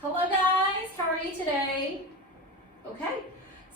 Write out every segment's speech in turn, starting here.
Hello guys, how are you today? Okay,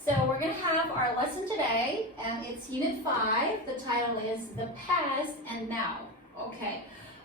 so we're going to have our lesson today, and it's Unit 5. The title is The Past and Now. Okay,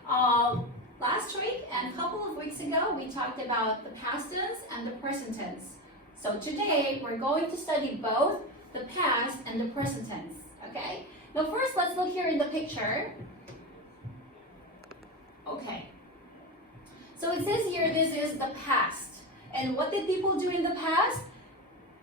last week and a couple of weeks ago, we talked about the past tense and the present tense. So today, we're going to study both the past and the present tense. Okay, now first let's look here in the picture. Okay, so it says here this is the past. And what did people do in the past?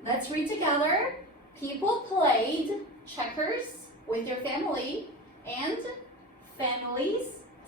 Let's read together. People played checkers with their family, and families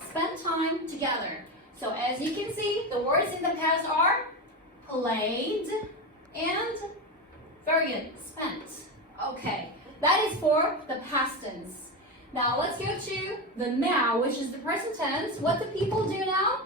spent time together. So as you can see, the words in the past are played and very good, spent. Okay, that is for the past tense. Now let's go to the now, which is the present tense. What do people do now?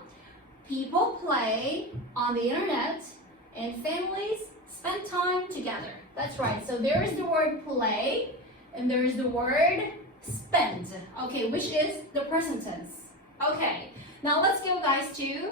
People play on the internet and families spend time together. That's right. So there is the word play and there is the word spend. Okay, which is the present tense. Okay, now let's go guys to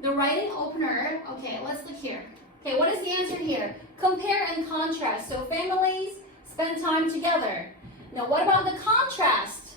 the writing opener. Okay, let's look here. Okay, what is the answer here? Compare and contrast. So families spend time together. Now what about the contrast?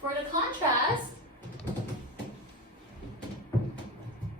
For the contrast,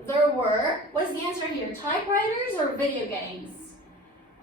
there were, what is the answer here? Typewriters or video games?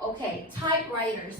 Okay, typewriters.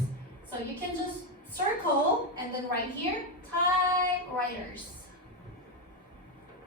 So you can just circle and then right here, typewriters.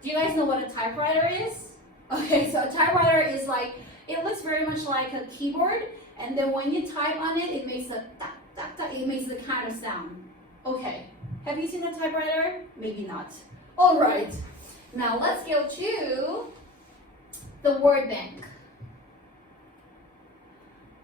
Do you guys know what a typewriter is? Okay, so a typewriter is like, it looks very much like a keyboard, and then when you type on it, it makes a tak, tak, tak, it makes the kind of sound. Okay, have you seen a typewriter? Maybe not. All right, now let's go to the word bank.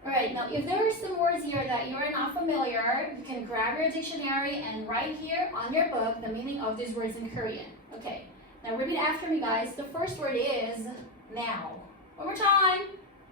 All right, now if there are some words here that you are not familiar, you can grab your dictionary and write here on your book the meaning of these words in Korean. Okay, now repeat after me guys. The first word is now. One more time,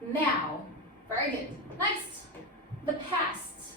now. Very good. Next, the past.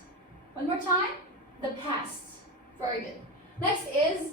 One more time, the past. Very good. Next is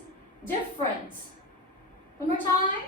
different. One more time,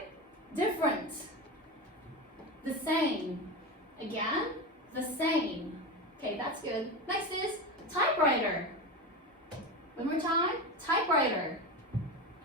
different. The same. Again, the same. Okay, that's good. Next is typewriter. One more time, typewriter.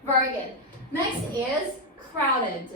Very good. Next is crowded.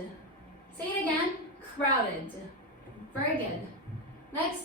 Say it again, crowded. Very good. Next,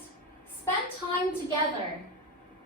spend time together.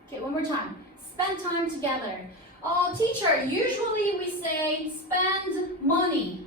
Okay, one more time. Spend time together. Oh, teacher, usually we say spend money.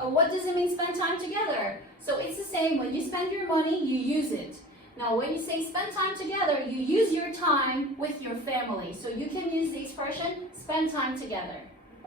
What does it mean spend time together? So it's the same. When you spend your money, you use it. Now, when you say spend time together, you use your time with your family. So you can use the expression spend time together.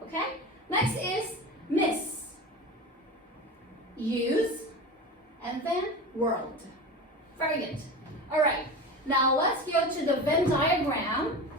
Okay? Next is miss. Use and then world. Very good. All right. Now let's go to the Venn diagram.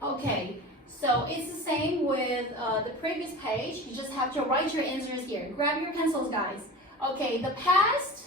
Okay, so it's the same with the previous page. You just have to write your answers here. Grab your pencils, guys. Okay, the past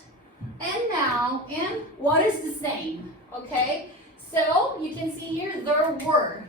and now, and what is the same? Okay, so you can see here there were,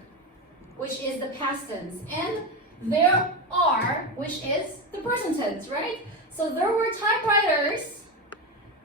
which is the past tense, and there are, which is the present tense, right? So there were typewriters,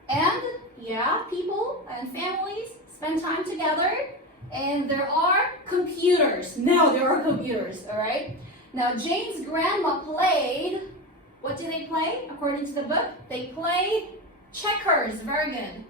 and yeah, people and families spend time together. And there are computers. Now there are computers, all right? Now Jane's grandma played, what did they play according to the book? They played checkers. Very good.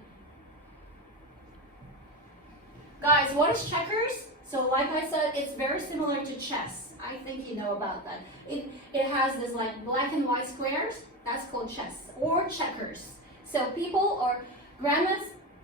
Guys, what is checkers? So like I said, it's very similar to chess. I think you know about that. It has this like black and white squares. That's called chess or checkers. So people or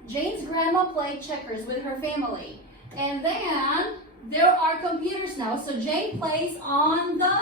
Jane's grandma played checkers with her family. And then there are computers now. So Jane plays on the,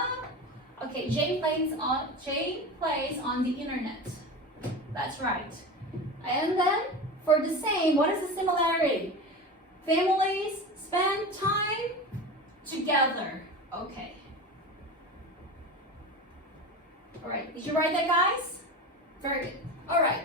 okay, Jane plays on the internet. That's right. And then for the same, what is the similarity? Families spend time together. Okay. All right. Did you write that, guys? Very good. All right.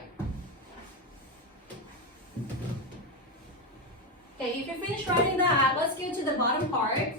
Okay, if you finish writing that, let's go to the bottom part.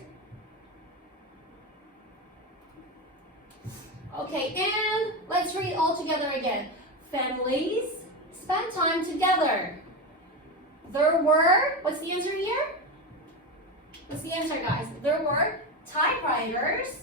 Okay, and let's read all together again. Families spend time together. There were, what's the answer here? What's the answer, guys? There were typewriters,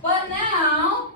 but now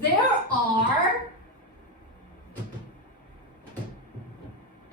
there are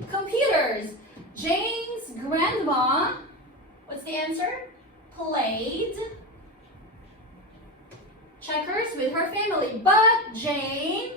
computers. Jane's grandma, what's the answer? Played checkers with her family, but Jane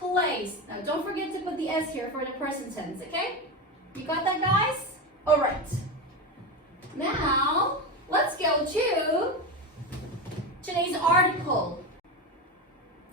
plays. Now don't forget to put the S here for the present tense, okay? You got that, guys? All right. Now, let's go to today's article.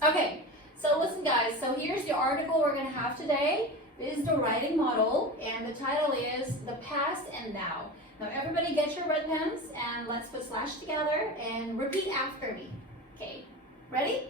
Okay, so listen, guys. So here's the article we're going to have today. This is the writing model, and the title is The Past and Now. Now, everybody get your red pens, and let's put slash together and repeat after me. Okay, ready?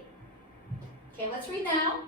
Okay, let's read now.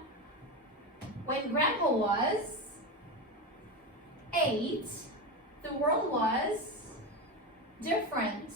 When Grandpa was 8, the world was different.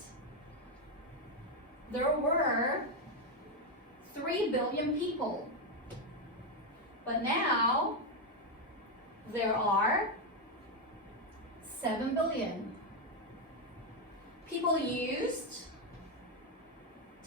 There were 3 billion people. But now there are 7 billion. People used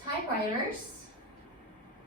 typewriters,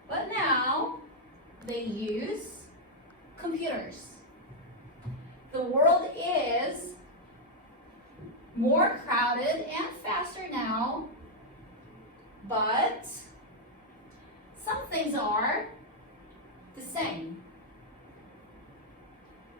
but now they use computers. The world is more crowded and faster now, but some things are the same.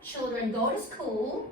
Children go to school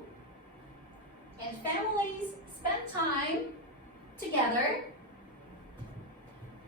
and families spend time together.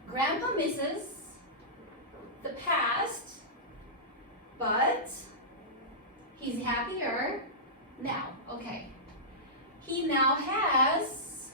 Grandpa misses the past, but he's happier now. Okay. He now has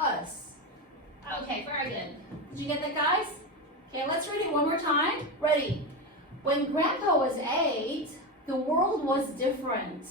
us. Okay, very good. Did you get that, guys? Okay, let's read it one more time. Ready? When Grandpa was 8, the world was different.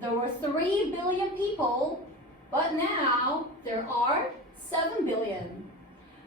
There were 3 billion people, but now there are 7 billion.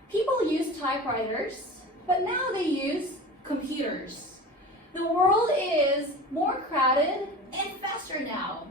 People use typewriters, but now they use computers. The world is more crowded and faster now.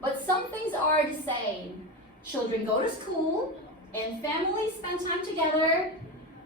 But some things are the same. Children go to school and families spend time together.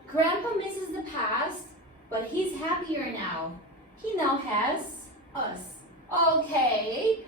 Grandpa misses the past, but he's happier now. He now has us. Okay.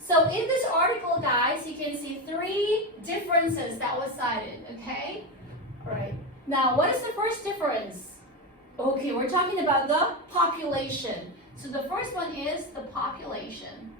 So in this article, guys, you can see 3 differences that was cited, okay? All right. Now, what is the first difference? Okay, we're talking about the population. So the first one is the population.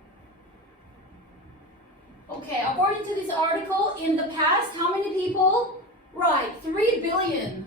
Okay, according to this article, in the past, how many people? Right, 3 billion.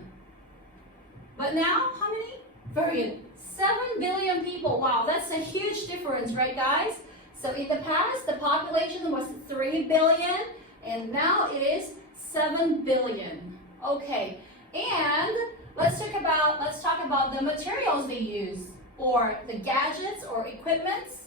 But now, how many? Very good. 7 billion people. Wow, that's a huge difference, right, guys? So in the past, the population was 3 billion, and now it is 7 billion. Okay, and let's talk about the materials they use, or the gadgets or equipments.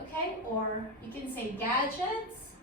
Okay, or you can say gadgets.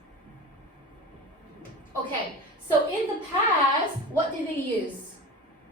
Okay, so in the past, what did they use?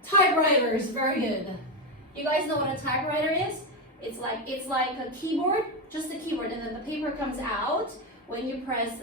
Typewriters. Very good. You guys know what a typewriter is? It's like a keyboard, just a keyboard, and then the paper comes out when you press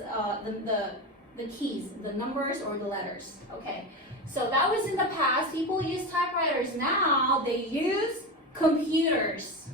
the keys, the numbers or the letters. Okay, so that was in the past. People use typewriters. Now they use computers.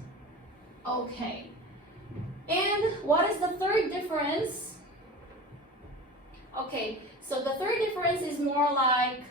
Okay, and what is the third difference? Okay, so the third difference is more like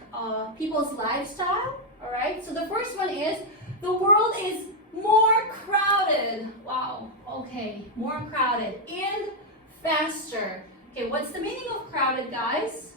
people's lifestyle. All right, so the first one is the world is more crowded. Wow, okay, more crowded and faster. Okay, what's the meaning of crowded, guys?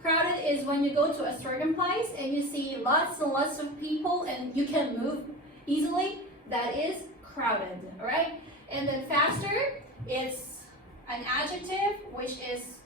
Crowded is when you go to a certain place and you see lots and lots of people and you can move easily. That is crowded, all right? And then faster, it's an adjective which is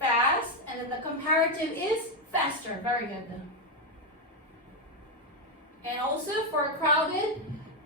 fast, and then the comparative is faster. Very good. And also for crowded,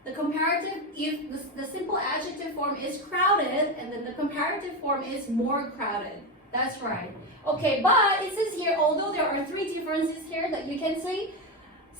the comparative, if the simple adjective form is crowded, and then the comparative form is more crowded. That's right. Okay, but it says here, although there are three differences here that you can see,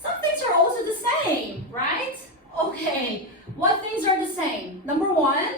some things are also the same, right? Okay, what things are the same? Number one,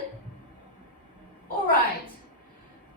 all right,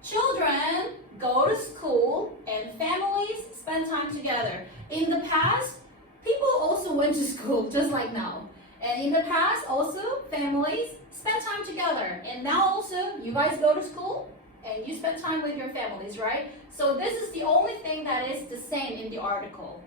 children go to school and families spend time together. In the past, people also went to school, just like now. And in the past, also, families spend time together. And now also, you guys go to school and you spend time with your families, right? So this is the only thing that is the same in the article.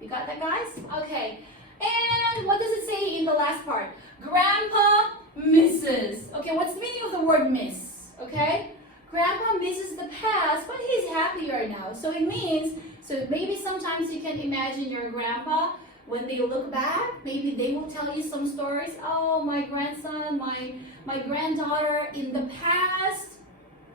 You got that, guys? Okay. And what does it say in the last part? Grandpa misses. Okay, what's the meaning of the word miss? Okay? Grandpa misses the past, but he's happier now. So it means, so maybe sometimes you can imagine your grandpa, when they look back, maybe they will tell you some stories. Oh, my grandson, my granddaughter, in the past,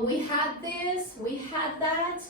we had this, we had that.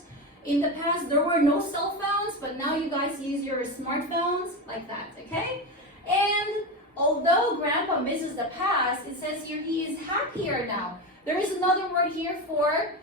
In the past, there were no cell phones, but now you guys use your smartphones like that, okay? And although grandpa misses the past, it says here he is happier now. There is another word here for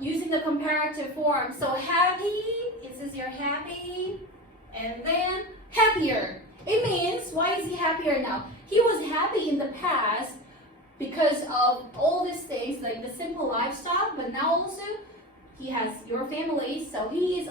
using the comparative form. So happy, it says here happy, and then happier. It means, why is he happier now? He was happy in the past because of all these things, like the simple lifestyle, but now also he has your family, so he's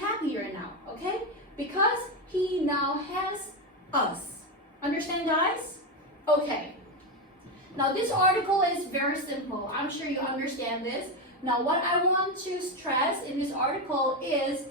happier now, okay? Because he now has us. Understand, guys? Okay. Now this article is very simple. I'm sure you understand this. Now what I want to stress in this article is,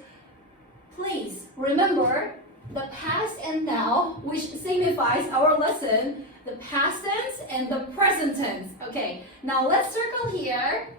please remember the past and now, which signifies our lesson, the past tense and the present tense. Okay, now let's circle here.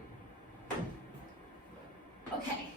Okay,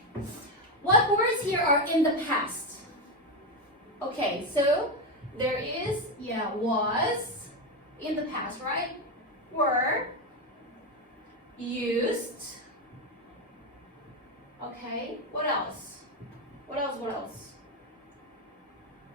what words here are in the past? Okay, so there is, was in the past, right? Were, used. Okay, what else? What else?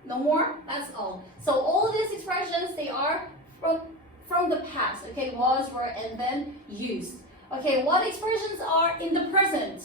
No more? That's all. So all these expressions, they are from the past. Okay, was, were, and then used. Okay, what expressions are in the present?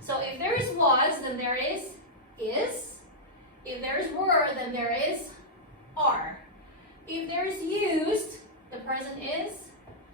So if there is was, then there is. If there is were, then there is are. If there is used, the present is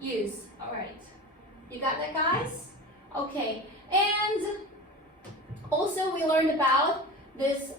used. All right. You got that, guys? Okay. And also we learned about this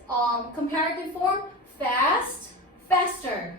comparative form: fast, faster,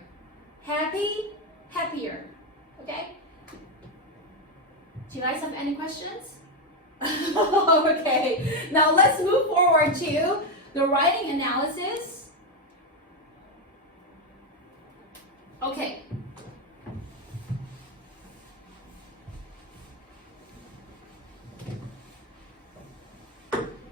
happy, happier. Okay? Do you guys have any questions? Okay, now let's move forward to the writing analysis. Okay.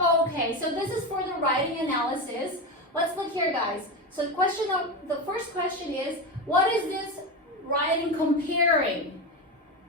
Okay, so this is for the writing analysis. Let's look here, guys. So the first question is, what is this writing comparing?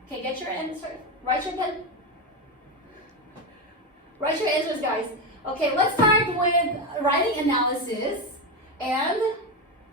Okay, get your answer. Write your answers, guys. Okay, let's start with writing analysis. And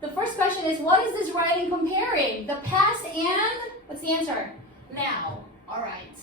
the first question is, what is this writing comparing? The past and, what's the answer? Now. All right.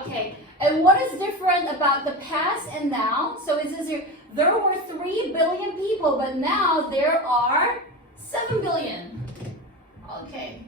Okay, and what is different about the past and now? So it says here, there were 3 billion people, but now there are 7 billion. Okay.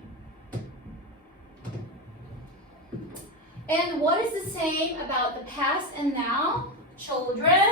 And what is the same about the past and now? Children,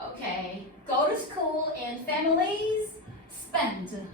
okay, go to school and families spend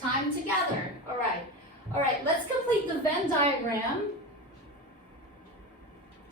time together. All right, let's complete the Venn diagram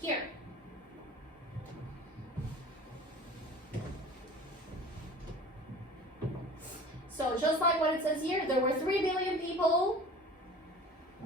here. So just like what it says here, there were 3 billion people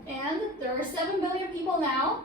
and there are 7 billion people now.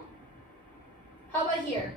How about here?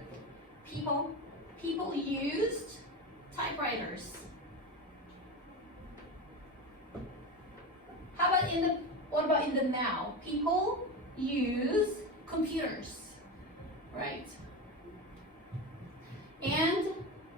People used typewriters. What about in the now? People use computers, right? And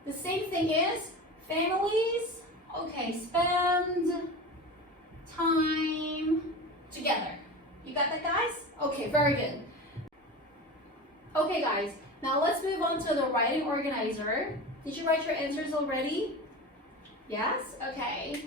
the same thing is families, okay, spend time You got that, guys? Okay, very good. Okay, guys, now let's move on to the writing organizer. Did you write your answers already? Yes? Okay.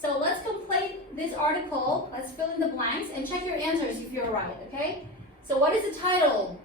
So let's complete this article. Let's fill in the blanks and check your answers if you're right, okay? So what is the title?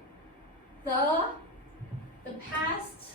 The past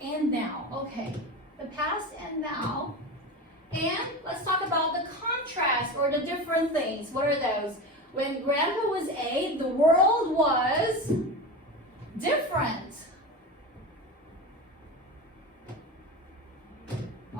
and now. Okay, the past and now. And let's talk about the contrast or the different things. What are those? When Grandpa was 8, the world was different.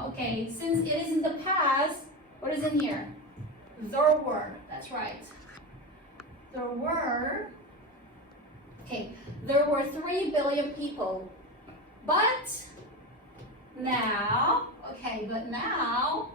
Okay, since it is in the past, what is in here? There were. That's right. There were. Okay, there were 3 billion people. But now, okay, but now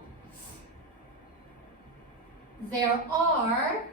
there are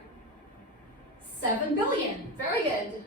7 billion. Very good.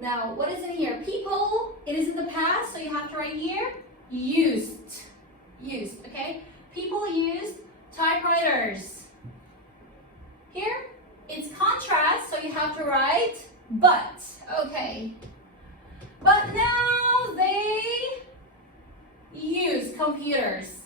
Now, what is in here? People, it is in the past, so you have to write here, used. Used, okay? People used typewriters. Here, it's contrast, so you have to write but. Okay. But now they use computers.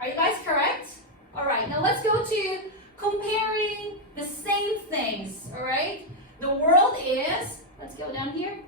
Are you guys correct? All right, now let's go to comparing the same things, all right? The world is, let's go down here.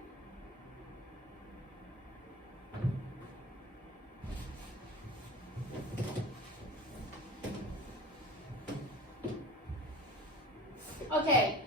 Okay,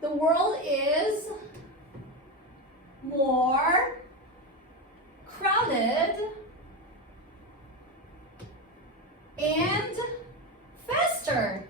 the world is more crowded and faster.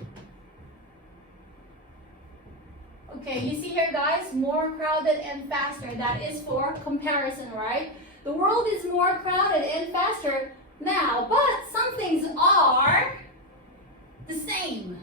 Okay, you see here, guys, more crowded and faster. That is for comparison, right? The world is more crowded and faster now, but some things are the same.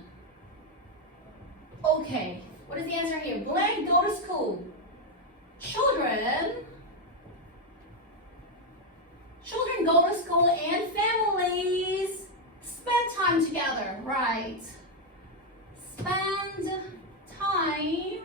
Okay, what is the answer here? Blank, go to school. Children go to school and families spend time together, right? Spend time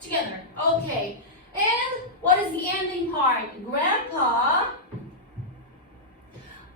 together. Okay, and what is the ending part? Grandpa,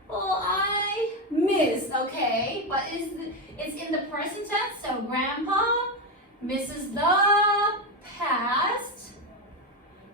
well, I miss, okay, but it's in the present tense, so Grandpa misses the past.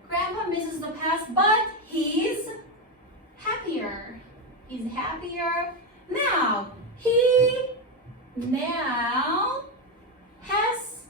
Grandpa misses the past, but he's happier. He's happier now. He now has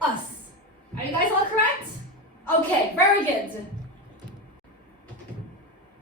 us. Are you guys all correct? Okay, very good.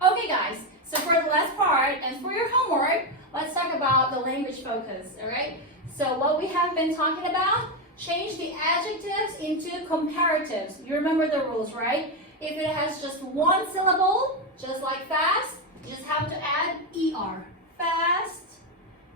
Okay, guys, so for the last part and for your homework, let's talk about the language focus, all right? So what we have been talking about, change the adjectives into comparatives. You remember the rules, right? If it has just one syllable, just like fast, you just have to add ER. Fast,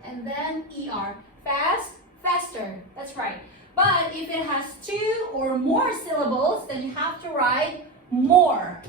and then ER. Fast, faster. That's right. But if it has 2 or more syllables, then you have to write more.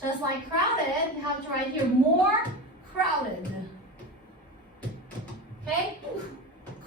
Just like crowded, you have to write here more crowded. Okay?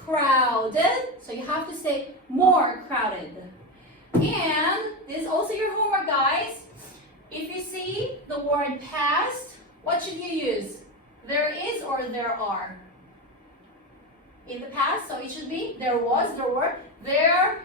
Crowded, so you have to say more crowded. And this is also your homework, guys. If you see the word past, what should you use? There is or there are? In the past, so it should be there was, there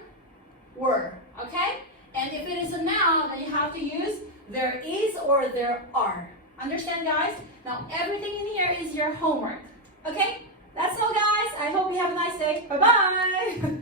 were, okay? And if it is a noun, then you have to use there is or there are. Understand, guys? Now, everything in here is your homework, okay? That's all, guys. I hope you have a nice day. Bye-bye.